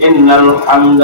إن الحمد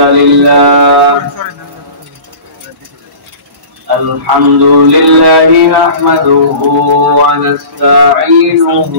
لله نحمده ونستعينه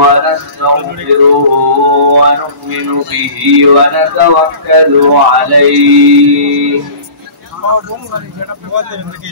ونستغفره ونؤمن به ونتوكل عليه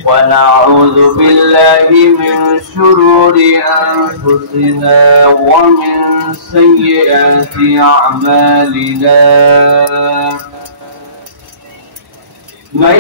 ونعوذ بالله من شرور أنفسنا ومن سيئات أعمالنا من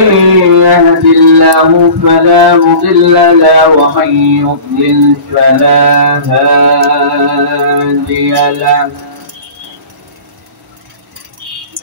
يهد الله فلا مضل له ومن يضلل فلا هادي له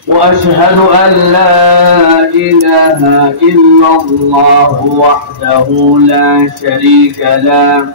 وأشهد أن لا إله إلا الله وحده لا شريك له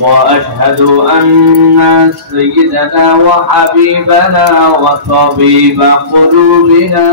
وأشهد أن سيدنا وحبيبنا وطبيب قلوبنا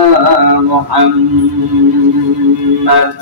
محمد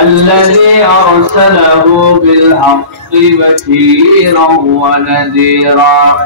الذي أرسله بالحق بشيرا ونذيرا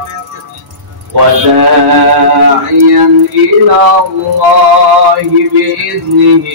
وداعيا إلى الله بإذنه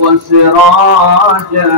وسراجا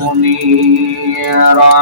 منيرا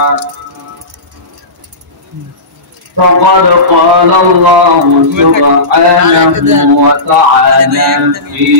فقد قال الله سبحانه وتعالى في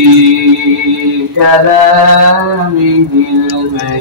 كلامه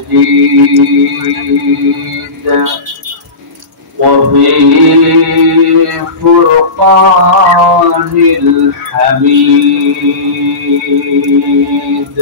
المجيد وفي فرقان الحميد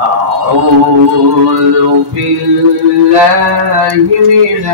أعوذ بالله من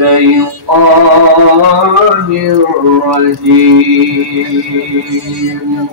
الشيطان الرجيم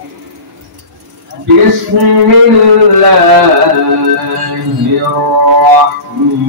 بسم الله الرحمن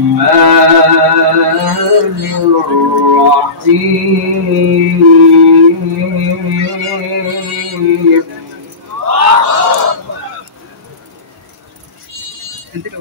الرحيم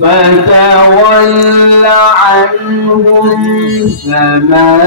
فتول عنهم فما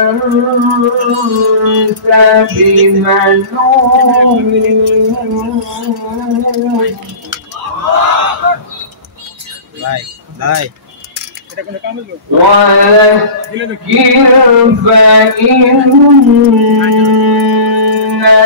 أنت بملوم وذكر فإن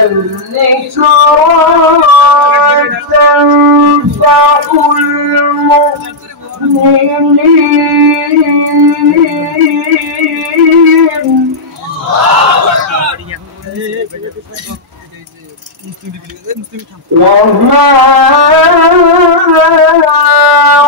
الذكرى تنفع المؤمنين وما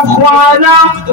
خلقت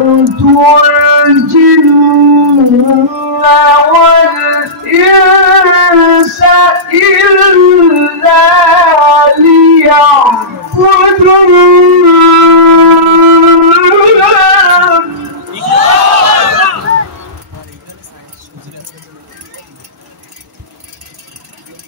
الجن والإنس إلا ليعبدون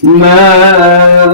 ما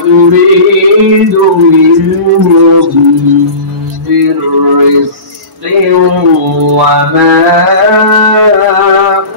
أريد منهم من رزق وما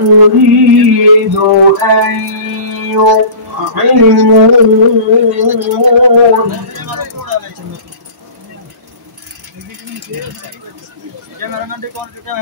أريد أن يطعمون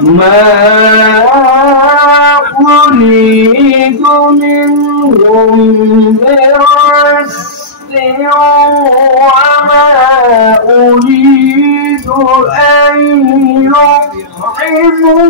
ما أريد منهم من رزق وما أريد أن يطعمون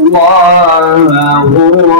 الله هو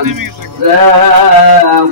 الرزاق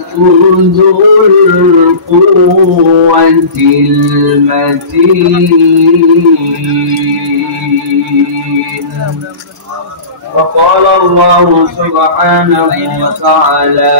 ذو القوة المتين وقال الله سبحانه وتعالى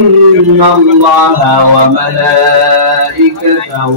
إن الله وملائكته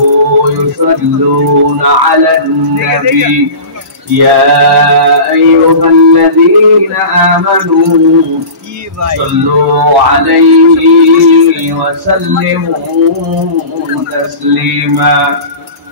يصلون على النبي يا أيها الذين آمنوا صلوا عليه وسلموا تسليما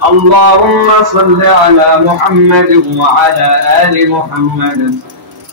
اللهم صل على محمد وعلى آل محمد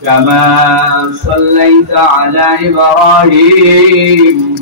كما صليت على إبراهيم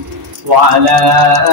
وعلى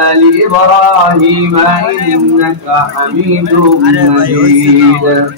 آل إبراهيم إنك حميد مجيد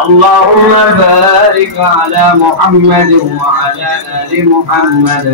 اللهم بارك على محمد وعلى آل محمد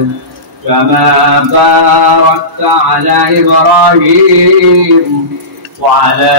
كما باركت على إبراهيم وعلى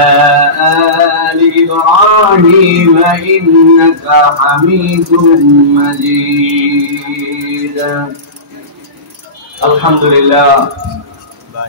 آل إبراهيم إنك حميد مجيد الحمد لله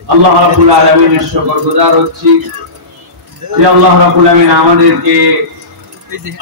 আল্লাহ রাব্বুল আলামিনের শুকরগুজার হচ্ছি যে আল্লাহ রাব্বুল আলামিন আমাদেরকে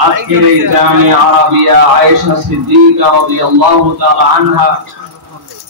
আজকের এই জামিয়া আরাবিয়া আয়েশা সিদ্দিকা রাদিয়াল্লাহু তাআলা আনহা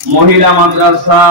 মহিলা মাদ্রাসা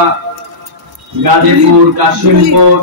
গাজীপুর কাশিমপুর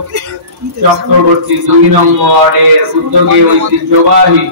চক্রবর্তী 2 নম্বর ওয়ার্ডের উদ্যোগে ঐতিহ্যবাহী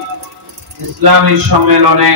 ইসলামী সম্মেলনে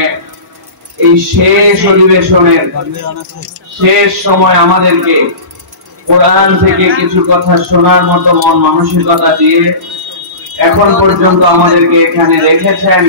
এই শেষ অধিবেশনের শেষ সময় আমাদেরকে কোরআন থেকে কিছু কথা শোনার মতো মন মানসিকতা দিয়ে এখন পর্যন্ত আমাদেরকে এখানে রেখেছেন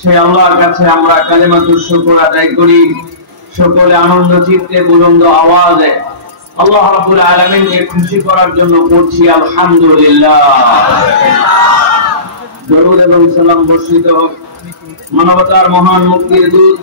সেই আল্লাহর কাছে আমরা কালিমাতুশ শুকর আদায় করি সকলে আনন্দ চিত্তে বুলন্দ আওয়াজে আল্লাহ রাব্বুল আলামিনকে খুশি করার জন্য পড়ছি আলহামদুলিল্লাহ দরুদ এবং সালাম বর্ষিত হোক মানবতার মহান মুক্তির দূত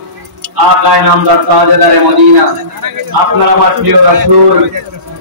আকায়ে নামদার তাজদারে মদিনা আপনার আমার প্রিয় রাসূল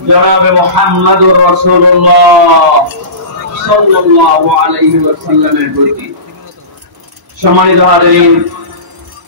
জনাবে মুহাম্মদুর রাসূলুল্লাহ সাল্লাল্লাহু আলাইহি ওয়াসাল্লামের প্রতি সম্মানিত হাজিরিন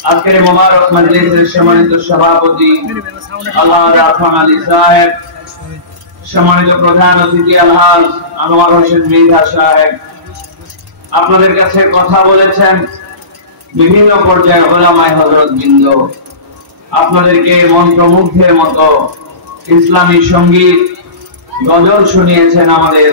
আজকের মোবারক মজলিসের সম্মানিত সভাপতি আলহাজ আরফান আলী সাহেব সম্মানিত প্রধান অতিথি আলহাজ আনোয়ার হোসেন মৃধা সাহেব আপনাদের কাছে কথা বলেছেন বিভিন্ন পর্যায়ে উলামায়ে হযরত বৃন্দ আপনাদেরকে মন্ত্রমুগ্ধের মতো ইসলামী সঙ্গীত গজল শুনিয়েছেন আমাদের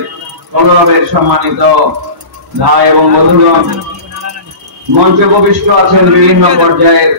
কলরবের সম্মানিত ভাই এবং বন্ধুগণ মঞ্চে উপবিষ্ট আছেন বিভিন্ন পর্যায়ের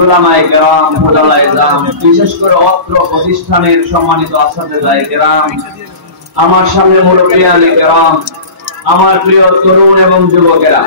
উলামায়ে কেরাম ফুদালায়ে ইসলাম বিশেষ করে অত্র প্রতিষ্ঠানের সম্মানিত আসাতিজায়ে কেরাম আমার সামনে মুরব্বিয়ানে কেরাম আমার প্রিয় তরুণ এবং যুবকেরা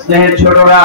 স্নেহের ছোটরা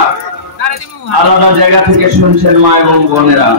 আলাদা জায়গা থেকে শুনছেন মা এবং বোনেরা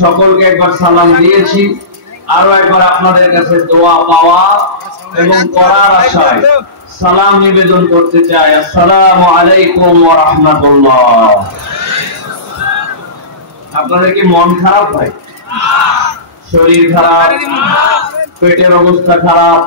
সকলকে একবার সালাম দিয়েছি আরো একবার আপনাদের কাছে দোয়া পাওয়া এবং করার আশায় সালাম নিবেদন করতে চাই আসসালামু আলাইকুম ওয়া রাহমাতুল্লাহ আপনাদের কি মন খারাপ ভাই শরীর খারাপ পেটের অবস্থা খারাপ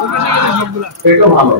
পেটও ভালো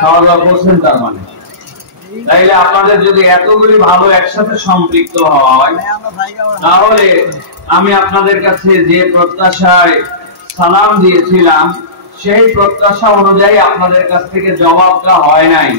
খাওয়া দাওয়া করছেন তার মানে তাইলে আপনাদের যদি এতগুলি ভালো একসাথে সম্পৃক্ত হয় তাহলে আমি আপনাদের কাছে যে প্রত্যাশায় সালাম দিয়েছিলাম সেই প্রত্যাশা অনুযায়ী আপনাদের কাছ থেকে জবাবটা হয় নাই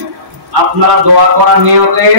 আপনারা দোয়া করার নিয়তে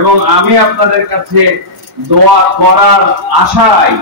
এবং আমি আপনাদের কাছে দোয়া করার আশায়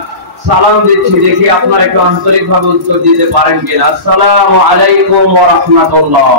সালাম দিচ্ছি দেখি আপনারা একটু আন্তরিকভাবে উত্তর দিতে পারেন কিনা আসসালামু আলাইকুম ওয়া রাহমাতুল্লাহ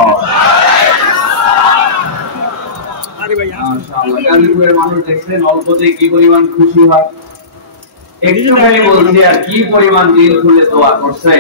মাশাআল্লাহ গাজীপুরের মানুষ দেখছেন অল্পতেই কি পরিমাণ খুশি হয় একটুখানি বলছি আর কি পরিমাণ দিল খুলে দোয়া করছে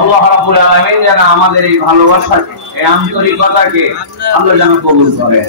আল্লাহ রাব্বুল আলামিন যেন আমাদের এই ভালোবাসাকে এই আন্তরিকতাকে আল্লাহ যেন কবুল করেন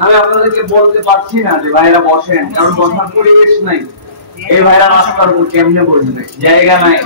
আমিন আমি আপনাদেরকে বলতে পারছি না যে ভাইরা বসেন কারণ বসার পরিবেশ নাই এই ভাইরা রাস্তার উপর কেমনে বসবে জায়গা নাই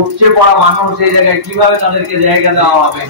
উপচে পড়া মানুষ এই জায়গায় কিভাবে তাদেরকে জায়গা দেওয়া হবে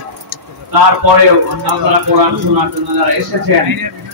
তারপরেও আপনারা কোরআন শোনার জন্য যারা এসেছেন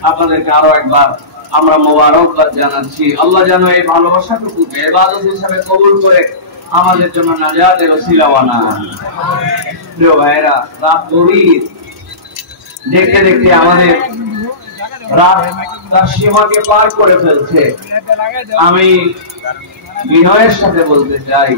আপনাদেরকে আরো একবার আমরা মোবারকবাদ জানাচ্ছি আল্লাহ যেন এই ভালোবাসাটুকুকে ইবাদত হিসেবে কবুল করে আমাদের জন্য নাজাতের ওসিলা বানান প্রিয় ভাইরা রাত গভীর দেখতে দেখতে আমাদের রাত তার সীমাকে পার করে ফেলছে আমি বিনয়ের সাথে বলতে চাই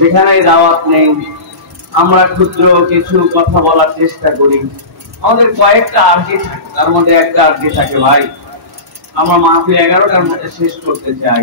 যেখানে দাওয়াত নেই আমরা ক্ষুদ্র কিছু কথা বলার চেষ্টা করি আমাদের কয়েকটা আরজি থাকে তার মধ্যে একটা আরজি থাকে ভাই আমরা মাহফিল 11টার মধ্যে শেষ করতে চাই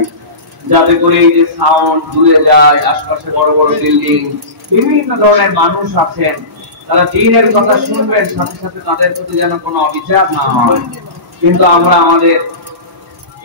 যাতে করে এই যে সাউন্ড দূরে যায় আশপাশে বড় বড় বিল্ডিং বিভিন্ন ধরনের মানুষ আছেন তারা দ্বীনের কথা শুনবেন সাথে সাথে তাদের প্রতি যেন কোনো অবিচার না হয় কিন্তু আমরা আমাদের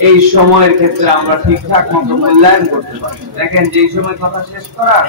এই সময়ের ক্ষেত্রে আমরা ঠিকঠাক মতো মূল্যায়ন করতে পারি। দেখেন যে সময় কথা শেষ করার,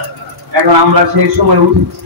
এখন আমরা সেই সময় উঠেছি।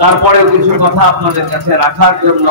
তারপরেও কিছু কথা আপনাদের কাছে রাখার জন্য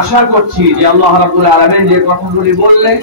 আশা করছি যে আল্লাহ রাব্বুল আলামিন যে কথাগুলি বললেন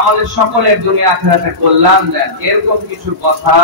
আমাদের সকলের দুনিয়া আখিরাতে কল্যাণ দেন, এরকম কিছু কথা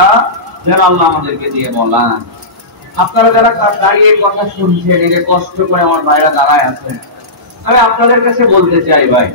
যেন আল্লাহ আমাদেরকে দিয়ে বলান। আপনারা যারা দাঁড়িয়ে কথা শুনছেন, এই যে কষ্ট করে আমার ভাইরা দাঁড়ায় আছেন, আমি আপনাদের কাছে বলতে চাই ভাই,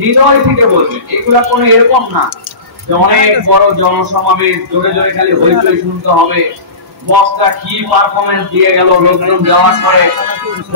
হৃদয় থেকে বলবেন। এগুলা কোনো এরকম না যে অনেক বড় জনসমাবেশ, জোরে জোরে খালি হইচই শুনতে হবে, বক্তা কি পারফরমেন্স দিয়ে গেল, লোকজন যাওয়ার পরে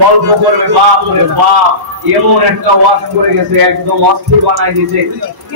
গল্প করবে, বাপ রে বাপ এমন একটা ওয়াজ করে গেছে, একদম অস্থির বানাই দিয়েছে,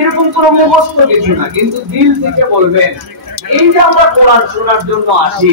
এরকম কোনো মুখস্থ কিছু না। কিন্তু দিল থেকে বলবেন। এই যে আমরা কোরআন শোনার জন্য আসি,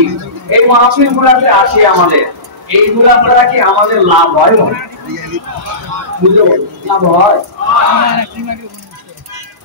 এই মাহফিল গুলাতে আসি, আমাদের এইগুলা দ্বারা কি আমাদের লাভ হয়? লাভ হয়?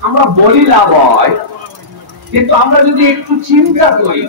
আমরা বলি লাভ হয়, কিন্তু আমরা যদি একটু চিন্তা করি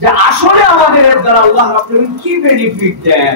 যে আসলে আমাদের এর দ্বারা আল্লাহ রাব্বুল কি বেনিফিট দেন,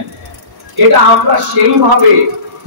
এটা আমরা সেইভাবে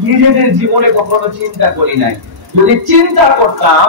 নিজেদের জীবনে কখনো চিন্তা করি নাই। যদি চিন্তা করতাম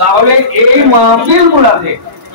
তাহলে এই মাহফিল গুলাতে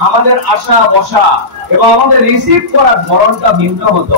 আমাদের আসা বসা এবং আমাদের রিসিভ করার ধরনটা ভিন্ন হতো।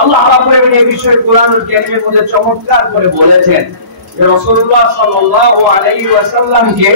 আল্লাহ রাব্বুল আলামিন এই বিষয়ে কোরআনুল কারীমের মধ্যে চমৎকার করে বলেছেন যে রাসূলুল্লাহ সাল্লাল্লাহু আলাইহি ওয়াসাল্লামকে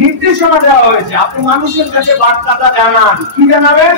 নির্দেশনা দেওয়া হয়েছে, আপনি মানুষের কাছে বার্তাটা জানান। কি জানাবেন?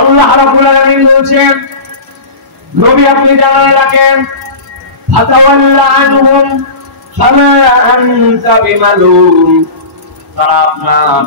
আল্লাহ রাব্বুল আলামিন বলেছেন, নবী আপনি জানায় রাখেন, ফাতাওয়াল্লা আনহুম ফামা আনতা বিমালুম, তারা আপনার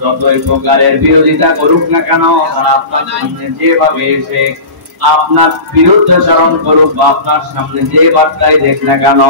যতই প্রকারের বিরোধিতা করুক না কেন, তারা আপনার সামনে যেভাবে এসে আপনার বিরুদ্ধাচরণ করুক বা আপনার সামনে যে বার্তাই দেখ না কেন,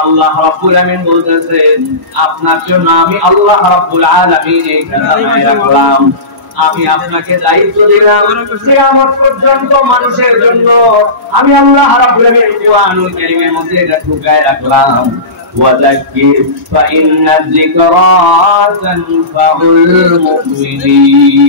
আল্লাহ রাব্বুল আলামিন বলতেছেন আপনার জন্য আমি আল্লাহ রাব্বুল আলামিন এইটা জানাই রাখলাম। আমি আপনাকে দায়িত্ব দিলাম কিয়ামত পর্যন্ত মানুষের জন্য আমি আল্লাহ রাব্বুল আলামিন কোরআনুল কারীমের মধ্যে এটা ঢুকায় রাখলাম, ওয়াযাক্কির ফাইন্নায যিকরা তানফাউল মুমিনিন।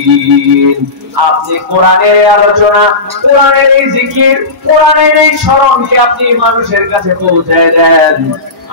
আপনি কোরআনের আলোচনা, কোরআনের এই জিকির, কোরআনের এই স্মরণকে আপনি মানুষের কাছে পৌঁছায় দেন,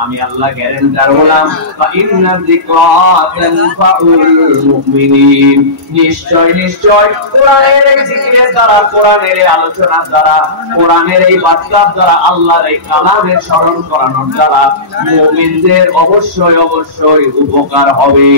আমি আল্লাহ গ্যারান্টার হলাম ফাইন্নায যিকরা তানফাউল মুমিনিন। নিশ্চয় নিশ্চয় কোরআনের এই জিকিরের দ্বারা, কোরআনের এই আলোচনার দ্বারা, কোরআনের এই বার্তার দ্বারা, আল্লাহর এই কালামের স্মরণ করানোর দ্বারা মুমিনদের অবশ্যই অবশ্যই উপকার হবে।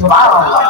সুবহানাল্লাহ।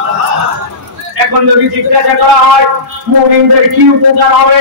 এখন যদি জিজ্ঞাসা করা হয় মুমিনদের কি উপকার হবে,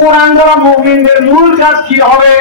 কোরআন দ্বারা মুমিনদের মূল কাজ কি হবে,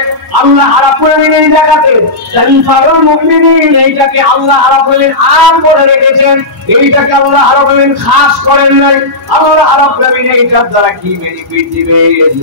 আল্লাহ রাব্বুল আলামিন এই জায়গাতে তানফাউল মুমিনিন এইটাকে আল্লাহ রাব্বুল আলামিন আম করে রেখেছেন, এইটাকে আল্লাহ রাব্বুল আলামিন খাস করেন নাই। আল্লাহ রাব্বুল আলামিন এইটার দ্বারা কি বেনিফিট দিবেন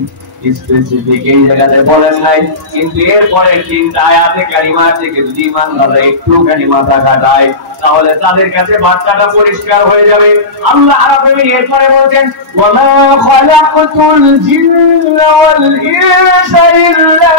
স্পেসিফিক এই জায়গাতে বলেন নাই, কিন্তু এরপরে তিনটা আয়াতে কারিমা থেকে যদি ইমানদাররা একটুখানি মাথা খাটায় তাহলে তাদের কাছে বার্তাটা পরিষ্কার হয়ে যাবে। আল্লাহ রাব্বুল আলামিন এরপরে বলেন, ওয়া মা খালাকতুল জিন্না ওয়াল ইনসা ইল্লা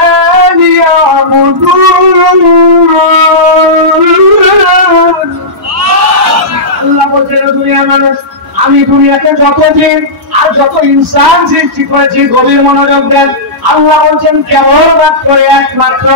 লিয়াবুদুন। আল্লাহ বলেন, দুনিয়ার মানুষ, আমি দুনিয়াতে যত জিন আর যত ইনসান সৃষ্টি করেছি, গভীর মনোযোগ দেন। আল্লাহ বলছেন কেবলমাত্র একমাত্র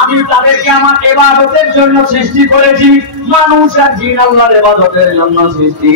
আমি তাদেরকে আমার ইবাদতের জন্য সৃষ্টি করেছি। মানুষ আর জিন আল্লাহর ইবাদতের জন্য সৃষ্টি।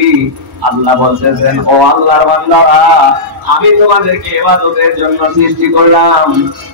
আল্লাহ বলতেছেন, ও আল্লাহর বান্দারা, আমি তোমাদেরকে ইবাদতের জন্য সৃষ্টি করলাম।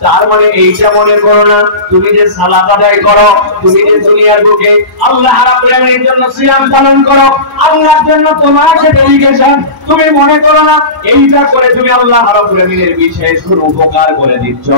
তার মানে এইটা মনে করো না তুমি যে সালাত আদায় করো, তুমি যে দুনিয়ার বুকে আল্লাহ রাব্বুল আলামিনের জন্য সিয়াম পালন করো, আল্লাহর জন্য তোমার যে ডেডিকেশন, তুমি মনে করো না এইটা করে তুমি আল্লাহ রাব্বুল আলামিনের বিশেষ কোনো উপকার করে দিচ্ছ।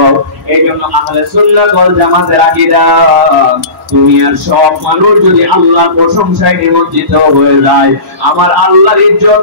এইজন্য আহলে সুন্নাত ওয়াল জামাতের আকীদা, দুনিয়ার সব মানুষ যদি আল্লাহর প্রশংসায় নিমজ্জিত হয়ে যায়, আমার আল্লাহর ইজ্জত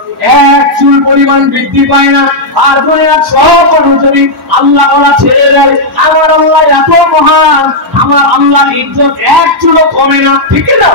এক চুল পরিমাণ বৃদ্ধি পায় না। আর দুনিয়ার সব মানুষ যদি আল্লাহ বলা ছেড়ে দেয়, আমার আল্লাহ এত মহান, আমার আল্লাহর ইজ্জত এক চুলও কমে না। ঠিক না?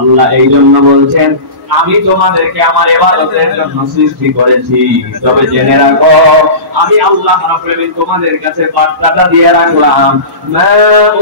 আল্লাহ এই জন্য বলছেন আমি তোমাদেরকে আমার ইবাদতের জন্য সৃষ্টি করেছি। তবে জেনে রাখো আমি আল্লাহ রাব্বুল আলামিন তোমাদের কাছে বার্তাটা দিয়ে রাখলাম, মা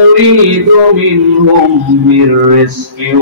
উরিদু মিনহুম মির রিজকিন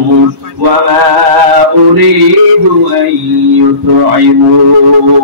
ওয়া মা উরিদু আন ইউতঈমুন।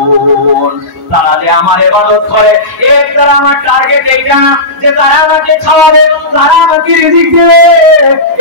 তারা যে আমার ইবাদত করে এর দ্বারা আমার টার্গেট এইটা যে তারা আমাকে খাওয়াবে, তারা আমাকে রিজিক দেবে।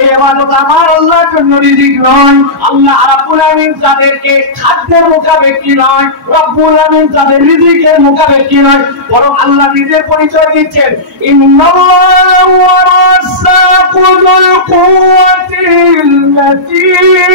এই ইবাদত আমার আল্লাহর জন্য রিজিক নয়। আল্লাহ রাব্বুল আলামিন তাদেরকে খাদ্যের মুখাপেক্ষী নয়, রব্বুল আলামিন তাদের রিজিকের মুখাপেক্ষী নয়, বরং আল্লাহ নিজের পরিচয় দিচ্ছেন, ইন্নাল্লাহু ওয়াসাকুল কুওয়াতিল মাতিন।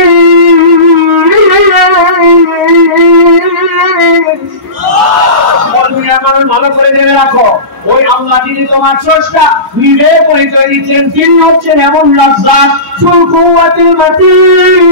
ভালো করে জেনে রাখো, ওই আল্লাহ যিনি তোমার স্রষ্টা নিজের পরিচয় দিচ্ছেন, তিনি হচ্ছেন এমন রাজ্জাক যুল কুওয়াতিল মাতিন।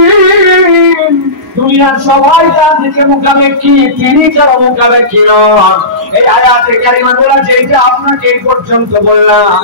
দুনিয়ার সবাই তার দিকে মুখাপেক্ষী, তিনি কারো মুখাপেক্ষী নন। এই আয়াতে কারিমাগুলো যেটা আপনাকে এই পর্যন্ত বললাম,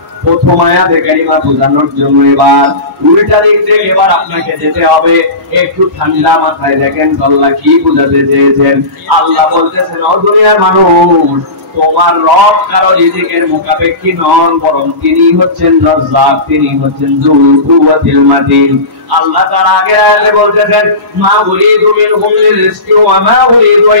প্রথম আয়াতে কারিমা বোঝানোর জন্য এবার উল্টা দিক থেকে এবার আপনাকে যেতে হবে। একটু ঠান্ডা মাথায় দেখেন আল্লাহ কি বোঝাতে চেয়েছেন। আল্লাহ বলতেছেন, ও দুনিয়ার মানুষ, তোমার রব কারো রিজিকের মুখাপেক্ষী নন, বরং তিনি হচ্ছেন রাজ্জাক, তিনি হচ্ছেন যুল কুওয়াতিল মাতিন। আল্লাহ তাআলা আগে আয়াতে বলতেছেন, মা উরিদু মিনহুম রিজকি ওয়া মা উরিদু আন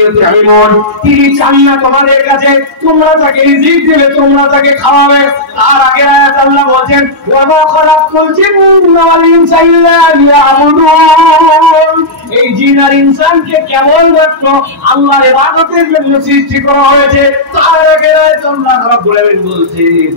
ইউতঈমুন। তিনি চান না তোমাদের কাছে তোমরা তাকে রিজিক দিবে, তোমরা তাকে খাওয়াবে। তার আগে আয়াত আল্লাহ বলেন, ওয়া মা খালাকতুল জিন্না ওয়াল ইনসা ইল্লা লিয়াবুদুন। এই জিন আর ইনসানকে কেবলমাত্র আল্লাহর ইবাদতের জন্য সৃষ্টি করা হয়েছে। তার আগে আয়াত আল্লাহ রাব্বুল আলামিন বলছেন,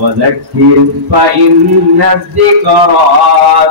وذكر فإن الذكرى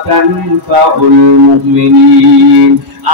تنفع المؤمنين।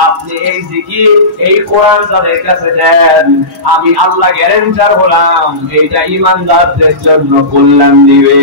আপনি এই জিকির, এই কোরআন তাদের কাছে দেন, আমি আল্লাহ গ্যারান্টার হলাম এইটা ঈমানদারদের জন্য কল্যাণ দিবে।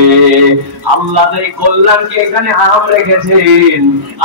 আল্লাহ এই কল্যাণকে এখানে আম রেখেছেন।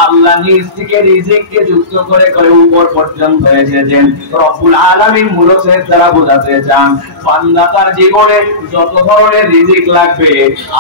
আল্লাহ নিজ থেকে রিজিককে যুক্ত করে করে উপর পর্যন্ত এসেছেন। রব্বুল আলামিন মূলত এর দ্বারা বোঝাতে চান, বান্দা তার জীবনে যত ধরনের রিজিক লাগবে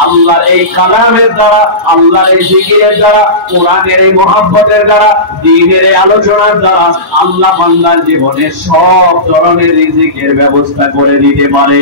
আল্লাহর এই কালামের দ্বারা, আল্লাহর এই জিকিরের দ্বারা, কোরআনের এই মহব্বতের দ্বারা, দ্বীনের এই আলোচনার দ্বারা আল্লাহ বান্দার জীবনে সব ধরনের রিজিকের ব্যবস্থা করে দিতে পারে।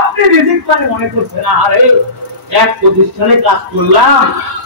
আপনি রিজিক মানে মনে করছেন, আরে এক প্রতিষ্ঠানে কাজ করলাম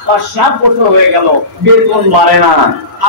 ৫-৭ বছর হয়ে গেল, বেতন বাড়ে না।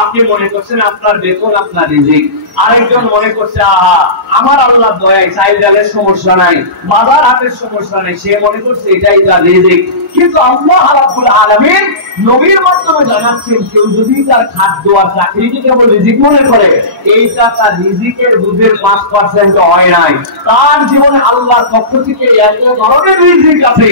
আপনি মনে করছেন আপনার বেতন আপনার রিজিক। আরেকজন মনে করছে, আহা আমার আল্লাহ দয়ায় চাইল ডালের সমস্যা নাই, বাজার হাটের সমস্যা নাই, সে মনে করছে এটাই তার রিজিক। কিন্তু আল্লাহ রাব্বুল আলামিন নবীর মাধ্যমে জানাচ্ছেন, কেউ যদি তার খাদ্য আর চাকরিকে কেবল রিজিক মনে করে, এইটা তার রিজিকের বুঝের ৫% হয় নাই। তার জীবনে আল্লাহর পক্ষ থেকে এত ধরনের রিজিক আছে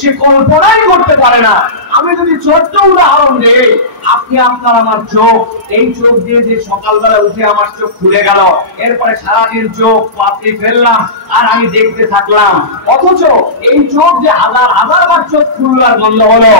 সে কল্পনাই করতে পারে না। আমি যদি ছোট্ট উদাহরণ দেই, আপনি আপনার আমার চোখ, এই চোখ দিয়ে যে সকালবেলা উঠে আমার চোখ খুলে গেল, এরপরে সারাদিন চোখ পাপড়ি ফেললাম আর আমি দেখতে থাকলাম, অথচ এই চোখ যে হাজার হাজার বার চোখ খুললো আর বন্ধ হলো,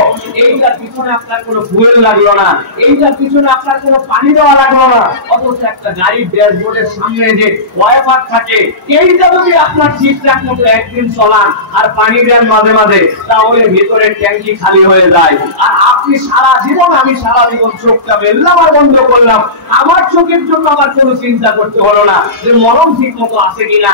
এইটার পিছনে আপনার কোনো ফুয়েল লাগলো না, এইটার পিছনে আপনার কোনো পানি দেওয়া লাগলো না। অথচ একটা গাড়ির ড্যাশবোর্ডের সামনে যে ওয়াইপার থাকে, এইটা যদি আপনার ঠিকঠাক মতো একদিন চলান আর পানি দেন মাঝে মাঝে, তাহলে ভিতরের ট্যাঙ্কি খালি হয়ে যায়। আর আপনি সারা জীবন, আমি সারা জীবন চোখটা মেললাম আর বন্ধ করলাম, আমার চোখের জন্য আমার কোনো চিন্তা করতে হলো না যে মলম ঠিক মতো আছে কিনা,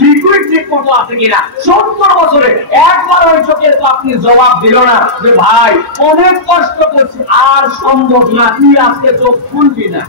লিকুইড ঠিক মতো আছে কিনা। 70 বছরে একবার ওই চোখের তো আপনি জবাব দিল না যে ভাই অনেক কষ্ট করছি, আর সম্ভব না, তুই আজকে চোখ খুলবি না,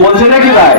বলছে নাকি ভাই?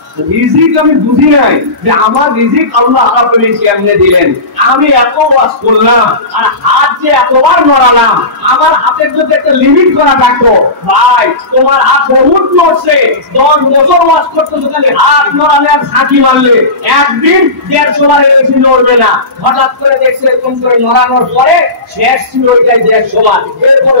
রিজিক আমি বুঝি নাই যে আমার রিজিক আল্লাহ রাব্বুল কেমনে দিলেন। আমি এত ওয়াজ করলাম আর হাত যে এতবার নড়ালাম, আমার হাতের যদি একটা লিমিট করা থাকতো, ভাই তোমার হাত বহুত নড়ছে, 10 বছর ওয়াজ করতেছো, খালি হাত নড়ালে আর ঝাঁকি মারলে একদিন 150 বার এসে নড়বে না। হঠাৎ করে দেখছে এরকম করে নড়ানোর পরে শেষ ছিল ওইটাই 150 বার, এরপরে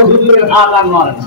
হুজুরের হাত আর নড়ে না।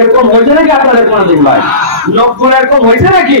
এরকম হয়েছে নাকি আপনাদের কোনদিন ভাই? লোকগুলো এরকম হয়েছে নাকি?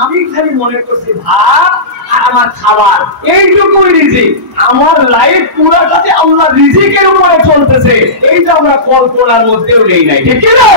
আমি খালি মনে করছি ভাত আর আমার খাবার, এইটুকুই রিজিক। আমার লাইফ পুরোটাতে আল্লাহ রিজিকের উপরে চলতেছে, এইটা আমরা কল্পনার মধ্যেও নেই নাই, ঠিক কি না?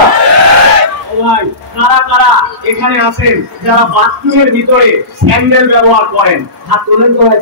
ভাই কারা কারা এখানে আছেন যারা বাথরুমের ভিতরে স্যান্ডেল ব্যবহার করেন? হাত তোলেন তো ভাই।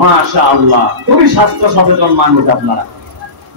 মাশাআল্লাহ, খুবই স্বাস্থ্য সচেতন মানুষ আপনারা।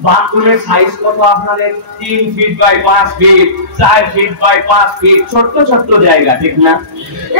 বাথরুমের সাইজ কত আপনাদের? 3 feet by 5 feet, 4 feet by 5 feet, ছোট্ট ছোট্ট জায়গা, ঠিক না?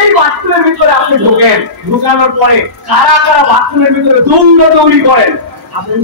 এই বাথরুমের ভিতরে আপনি ঢোকেন, ঢোকানোর পরে কারা কারা বাথরুমের ভিতরে দৌড়াদৌড়ি করেন? আপনি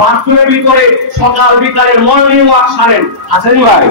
বাথরুমের ভিতরে সকাল বিকালে মর্নিং ওয়াক সারেন, আছেন ভাই?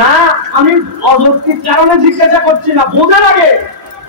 না, আমি অযৌক্তিক কারণে জিজ্ঞাসা করছি না, বোঝা লাগে।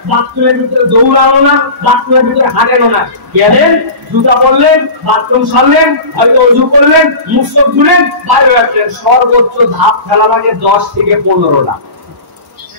বাথরুমের ভিতরে দৌড়ানো না, বাথরুমের ভিতরে হাঁটেনো না, গেলেন, জুতা পরলেন, বাথরুম সারলেন, হয়তো অজু করলেন, মুখ চোখ ধুলেন, বাইরে আসলেন, সর্বোচ্চ ধাপ ফেলা লাগে 10 থেকে 15টা,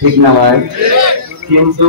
ঠিক না ভাই? কিন্তু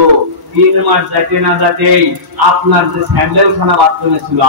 3 মাস যাইতে না যাইতেই আপনার যে স্যান্ডেল খানা বাথরুমে ছিল,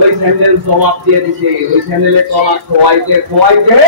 ওই স্যান্ডেল জবাব দিয়ে দিছে, ওই স্যান্ডেলের তলা খোয়াইতে খোয়াইতে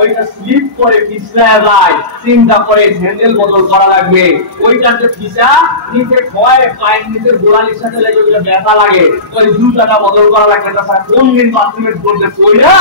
ওইটা স্লিপ করে পিছলায় যায়, চিন্তা করে স্যান্ডেল বদল করা লাগবে, ওইটার যে পিছা নিচে খোয়ায় পায়ের নিচের গোড়ালির সাথে লেগে ওইটা ব্যথা লাগে, ওই জুতাটা বদল করা লাগবে। তাছাড়া কোন দিন বাথরুমের মধ্যে পড়া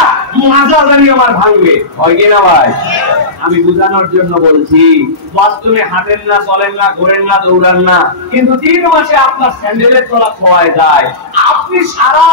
মাজা জানি আমার ভাঙবে, হয় কিনা ভাই? আমি বোঝানোর জন্য বলছি, বাথরুমে হাঁটেন না, চলেন না, ঘোরেন না, দৌড়ান না, কিন্তু 3 মাসে আপনার স্যান্ডেলের তলা খোয়ায় যায়। আপনি সারা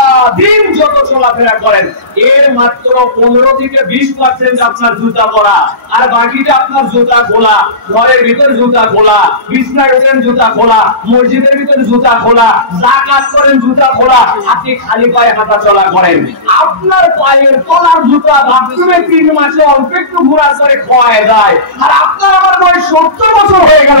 দিন যত চলাফেরা করেন, এর মাত্র 15 থেকে 20% আপনার জুতা পরা, আর বাকিটা আপনার জুতা খোলা, ঘরের ভিতর জুতা খোলা, বিছনায় ওঠেন জুতা খোলা, মসজিদের ভিতর জুতা খোলা, যাকাত করেন জুতা খোলা, আপনি খালি পায়ে হাঁটা চলা করেন। আপনার পায়ের তলার জুতা বাথরুমে 3 মাসে অল্প একটু ঘোরা করে খোয়ায় যায়, আর আপনার আমার বয়স 70 বছর হয়ে গেল,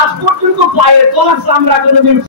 আজ পর্যন্ত পায়ের তলার চামড়া কোনোদিন